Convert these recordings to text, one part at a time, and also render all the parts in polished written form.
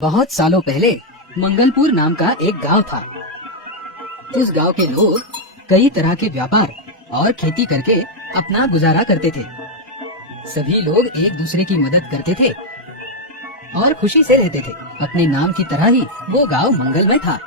बहुत सालों पहले मंगलपुर नाम का एक गांव था। उस गांव के लोग कई तरह के व्यापार और खेती करके अपना गुजारा करते थे। सभी लोग एक दूसरे की मदद करते थे और खुशी से रहते थे। अपने नाम की तरह ही वो गांव मंगलमय था।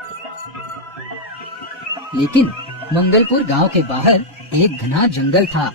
लेकिन मंगलपुर गांव के बाहर एक घना जंगल था।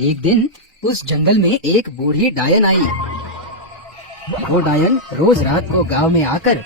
एक दिन उस जंगल में एक बूढ़ी डायन आई। वो डायन रोज रात को गांव में आकर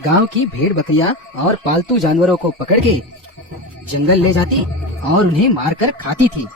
गांव की भेड़ बकरियां और पालतू जानवरों को पकड़ के जंगल ले जाती और उन्हें मारकर खाती थी।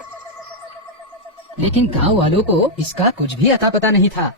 लेकिन गांव वालों को इसका कुछ भी अता पता नहीं था।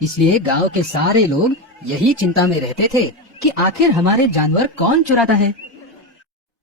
इसलिए गांव के सारे लोग यही चिंता में रहते थे कि आखिर हमारे जानवर कौन चुराता है।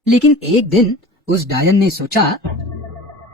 लेकिन एक दिन उस डायन ने सोचा,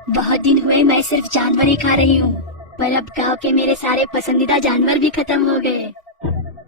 बहुत दिन हुए मैं सिर्फ जानवर ही खा रही हूँ, पर अब गांव के मेरे सारे पसंदीदा जानवर भी खत्म हो गए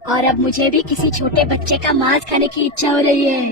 और अब मुझे भी किसी छोटे बच्चे का मांस खाने की इच्छा हो रही है।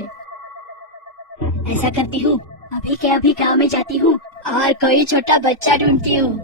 ऐसा करती हूँ, अभी के अभी गांव में जाती हूँ और कोई छोटा बच्चा ढूंढती हूँ।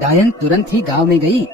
डायन तुरंत ही गांव में गई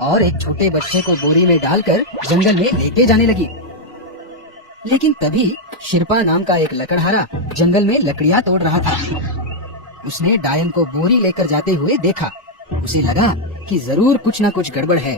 और एक छोटे बच्चे को बोरी में डालकर जंगल में लेके जाने लगी। लेकिन तभी शिरपा नाम का एक लकड़हारा जंगल में लकड़ियां तोड़ रहा था। उसने डायन को बोरी लेकर जाते हुए देखा। उसे लगा कि जरूर कुछ न कुछ गड़बड़ है,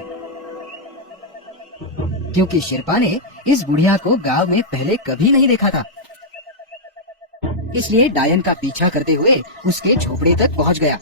क्योंकि शिरपा ने इस बुढ़िया को गांव में पहले कभी नहीं देखा था। इसलिए डायन का पीछा करते हुए उसके झोपड़े तक पहुंच गया।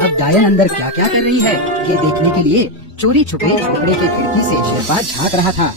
अब डायन अंदर क्या क्या कर रही है ये देखने के लिए चोरी छुपे झोपड़े की खिड़की से शिरपा झांक रहा था।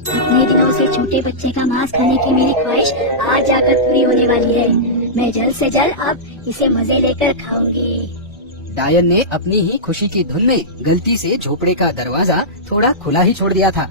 इतने दिनों से छोटे बच्चे का मांस खाने की मेरी ख्वाहिश आज जाकर पूरी होने वाली है। मैं जल्द से जल्द अब इसे मजे लेकर खाऊंगी। डायन ने अपनी ही खुशी की धुन में गलती से झोपड़े का दरवाजा थोड़ा खुला ही छोड़ दिया था।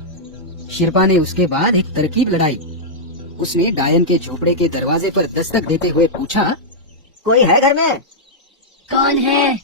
शिरपा ने उसके बाद एक तरकीब लगाई। उसने डायन के झोपड़े के दरवाजे पर दस्तक देते हुए पूछा, कोई है घर में? कौन है?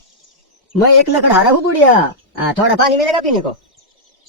मैं एक लकड़हारा हूँ बुढ़िया, थोड़ा पानी मिलेगा पीने को?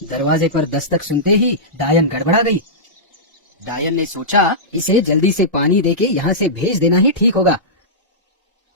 दरवाजे पर दस्तक सुनते ही डायन गड़बड़ा गई। डायन ने सोचा, इसे जल्दी से पानी देके यहाँ से भेज देना ही ठीक होगा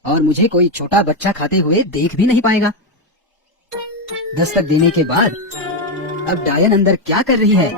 और मुझे कोई छोटा बच्चा खाते हुए देख भी नहीं पाएगा। दस्तक देने के बाद अब डायन अंदर क्या कर रही है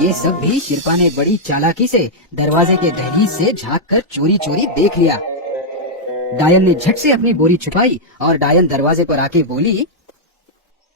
ये सब भी शिरपा ने बड़ी चालाकी से दरवाजे के दहलीज से झांक कर चोरी चोरी देख लिया। डायन ने झट से अपनी बोरी छुपाई और डायन दरवाजे पर आके बोली,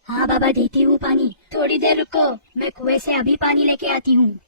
हाँ बाबा, देती हूँ पानी। थोड़ी देर रुको, मैं कुएं से अभी पानी लेके आती हूँ।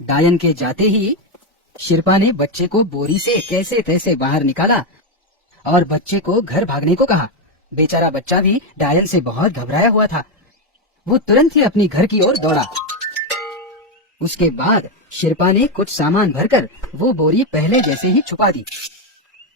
डायन के जाते ही शिरपा ने बच्चे को बोरी से कैसे तैसे बाहर निकाला और बच्चे को घर भागने को कहा। बेचारा बच्चा भी डायन से बहुत घबराया हुआ था। वो तुरंत ही अपनी घर की ओर दौड़ा। उसके बाद शिरपा ने कुछ सामान भरकर वो बोरी पहले जैसे ही छुपा दी।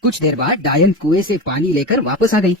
कुछ देर बाद डायन कुएं से पानी लेकर वापस आ गई।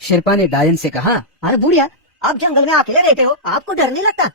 शिरपा ने डायन से कहा, अरे बुढ़िया, आप जंगल में अकेले रहते हो, आपको डर नहीं लगता?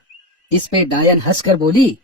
इस पे डायन हंसकर बोली,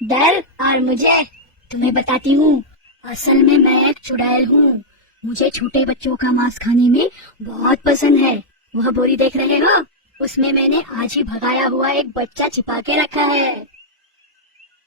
डर और मुझे तुम्हें बताती हूँ। असल में मैं एक चुड़ैल हूँ। मुझे छोटे बच्चों का मांस खाने में बहुत पसंद है। वह बोरी देख रहे हो, उसमें मैंने आज ही भगाया हुआ एक बच्चा छिपा के रखा है।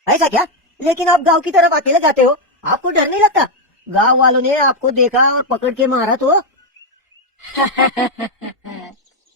ऐसा क्या? लेकिन आप गांव की तरफ अकेले जाते हो, आपको डर नहीं लगता? गांव वालों ने आपको देखा और पकड़ के मारा तो?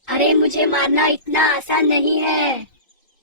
अरे मुझे मारना इतना आसान नहीं है।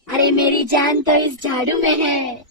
अरे मेरी जान तो इस झाड़ू में है।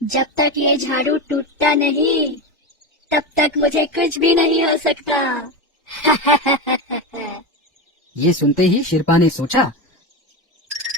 जब तक ये झाड़ू टूटता नहीं तब तक मुझे कुछ भी नहीं हो सकता। ये सुनते ही शिरपा ने सोचा,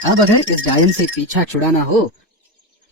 अब अगर इस डायन से पीछा छुड़ाना हो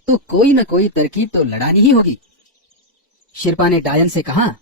तो कोई न कोई तरकीब तो लड़ानी ही होगी। शिरपा ने डायन से कहा,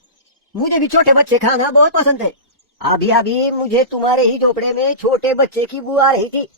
मुझे भी छोटे बच्चे खाना बहुत पसंद है। अभी अभी मुझे तुम्हारे ही झोपड़े में छोटे बच्चे की बू आ रही थी।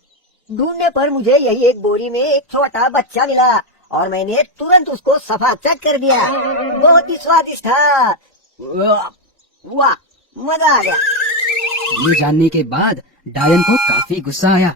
ढूंढने पर मुझे यही एक बोरी में एक छोटा बच्चा मिला और मैंने तुरंत उसको सफाचट कर दिया। बहुत ही स्वादिष्ट था। वाह, मजा आ गया। ये जानने के बाद डायन को काफी गुस्सा आया,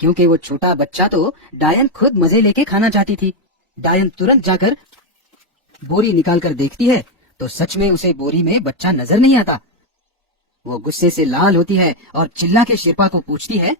क्योंकि वो छोटा बच्चा तो डायन खुद मजे लेके खाना चाहती थी। डायन तुरंत जाकर बोरी निकाल कर देखती है तो सच में उसे बोरी में बच्चा नजर नहीं आता। वो गुस्से से लाल होती है और चिल्ला के शिरपा को पूछती है,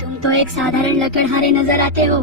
तुम तो एक साधारण लकड़हारे नजर आते हो।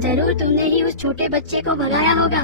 जरूर तुमने ही उस छोटे बच्चे को भगाया होगा।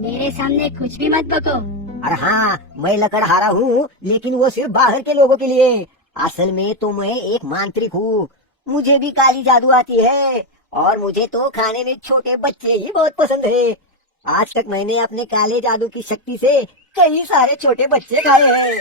मेरे सामने कुछ भी मत बको, अरे हाँ, मैं लकड़हारा हूँ, लेकिन वो सिर्फ बाहर के लोगों के लिए। असल में तो मैं एक मांत्रिक हूँ। मुझे भी काली जादू आती है, और मुझे तो खाने में छोटे बच्चे ही बहुत पसंद है। आज तक मैंने अपने काले जादू की शक्ति से कई सारे छोटे बच्चे खाए हैं।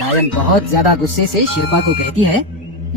डायन बहुत ज्यादा गुस्से से शिल्पा को कहती है,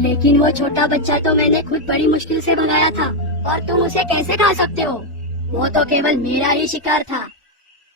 लेकिन वो छोटा बच्चा तो मैंने खुद बड़ी मुश्किल से भगाया था, और तुम उसे कैसे खा सकते हो? वो तो केवल मेरा ही शिकार था।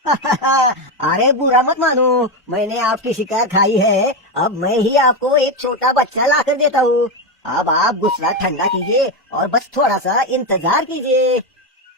अरे बुरा मत मानो, मैंने आपकी शिकार खाई है। अब मैं ही आपको एक छोटा बच्चा ला कर देता हूँ। अब आप गुस्सा ठंडा कीजिए और बस थोड़ा सा इंतजार कीजिए।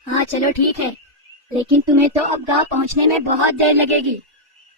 हाँ चलो ठीक है, लेकिन तुम्हें तो अब गांव पहुंचने में बहुत देर लगेगी।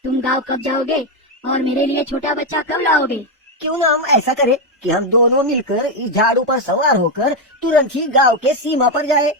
तुम गांव कब जाओगे और मेरे लिए छोटा बच्चा कब लाओगे? क्यों ना हम ऐसा करें कि हम दोनों मिलकर इस झाड़ू पर सवार होकर तुरंत ही गांव के सीमा पर जाए।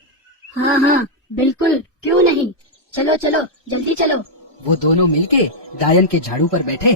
हाँ हाँ बिल्कुल, क्यों नहीं। चलो चलो जल्दी चलो। वो दोनों मिलके डायन के झाड़ू पर बैठे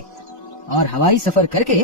और हवाई सफर करके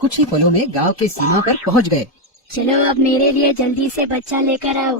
कुछ ही पलों में गांव के सीमा पर पहुंच गए। चलो अब मेरे लिए जल्दी से बच्चा लेकर आओ,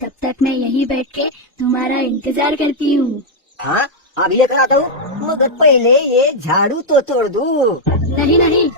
तब तक मैं यहीं बैठ के तुम्हारा इंतजार करती हूँ। हाँ अभी लेकर आता हूँ, मगर पहले ये झाड़ू तो तोड़ दूँ। नहीं नहीं,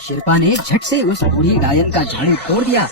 शिल्पा ने झट से उस बूढ़ी डायन का झाड़ू तोड़ दिया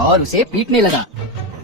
और उसे पीटने लगा।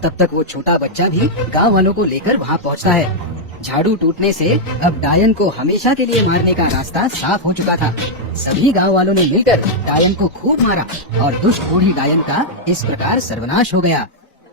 तब तक वो छोटा बच्चा भी गांव वालों को लेकर वहां पहुंचता है। झाड़ू टूटने से अब डायन को हमेशा के लिए मारने का रास्ता साफ हो चुका था। सभी गांव वालों ने मिलकर डायन को खूब मारा और दुष्ट बूढ़ी डायन का इस प्रकार सर्वनाश हो गया।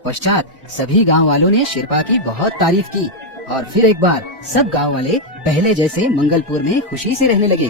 पश्चात सभी गांव वालों ने शिल्पा की बहुत तारीफ की और फिर एक बार सब गांव वाले पहले जैसे मंगलपुर में खुशी से रहने लगे।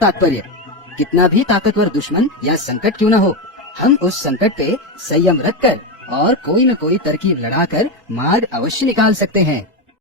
तात्पर्य, कितना भी ताकतवर दुश्मन या संकट क्यों न हो, हम उस संकट पे संयम रखकर और कोई न कोई तरकीब लड़ाकर मार्ग अवश्य निकाल सकते हैं।